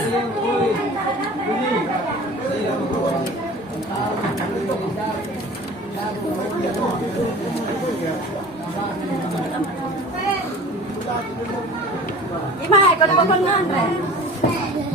Imai ko na ngan re.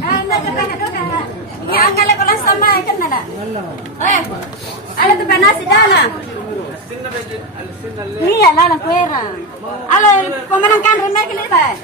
Anda ka ka. Yang kala ko lang sama kan na. Ala tu panas dala. Iya lah la kuera. Ala pemenangkan remeh ke lepas.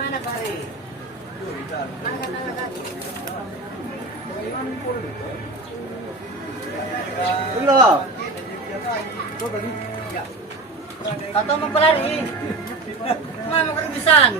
Mana pare? Belum. Atau mempelari? Mana kebisan?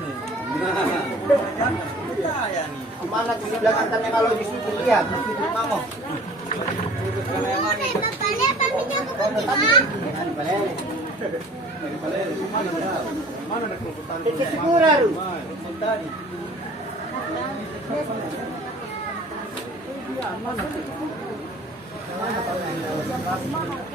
Mana di belakang tanah kalau di situ lihat, di situ kamu.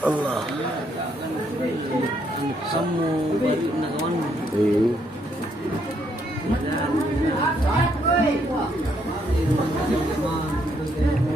Allah. Kamu balik nak kawan.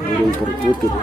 Burung perkutut.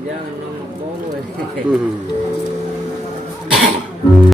Jangan nongol.